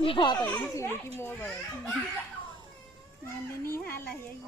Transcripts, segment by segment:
কি মোর বাড়াই নন্দিনী হালা এই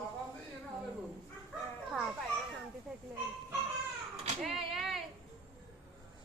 থাক শান্তি থাকলে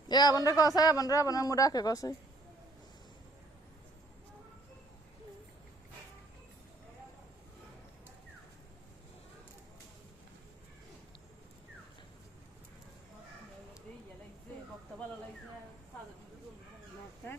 abandra cosa abandra muda ke cosa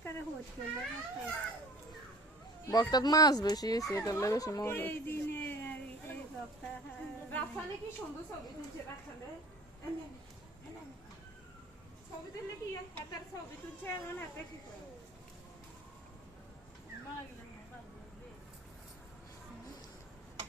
করে হচ্ছে বক্তাত মাছ বেশি সেটালে বেশি মজা এই দিনে এই বক্তা রাফসানে কি সুন্দর ছবি তুলছে রাফসানে ছবি তুললে কি হাতের ছবি তুলছে এমন হাতে কি করে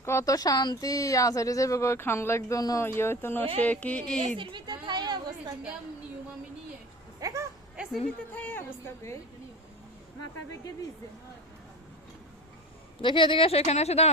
কত শান্তি আসারে যাবে গো খান লাগতো না ইয়ে হইতো না সে কি ঈদ এসিবিতে থাই অবস্থা নিয়ম আমি নিয়ে দেখো এসিবিতে থাই অবস্থা বে মাথা বেগে দিছে দেখি এদিকে সেখানে এসে দাঁড়া